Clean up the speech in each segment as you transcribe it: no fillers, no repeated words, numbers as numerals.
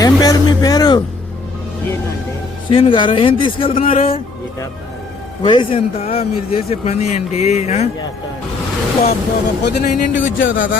ఏం పేరు మీ పేరు? సీన్ గారు. ఏం తీసుకెళ్తున్నారు? వయసు ఎంత? మీరు చేసే పని ఏంటి? పొద్దున ఎన్నింటికి వచ్చావు తాత?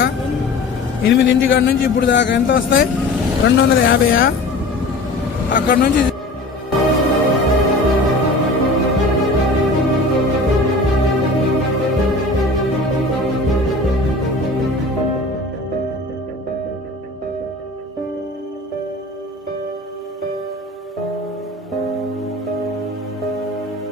8 కాడ నుంచి ఇప్పుడు దాకా ఎంత వస్తాయి? 250. అక్కడ నుంచి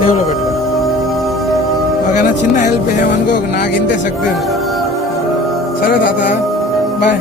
దేవులో పెట్టుకో. ఒకనా చిన్న హెల్ప్ ఏమనుకో, నాకు ఇంతే శక్తి ఉంది. సరే తాత, బాయ్.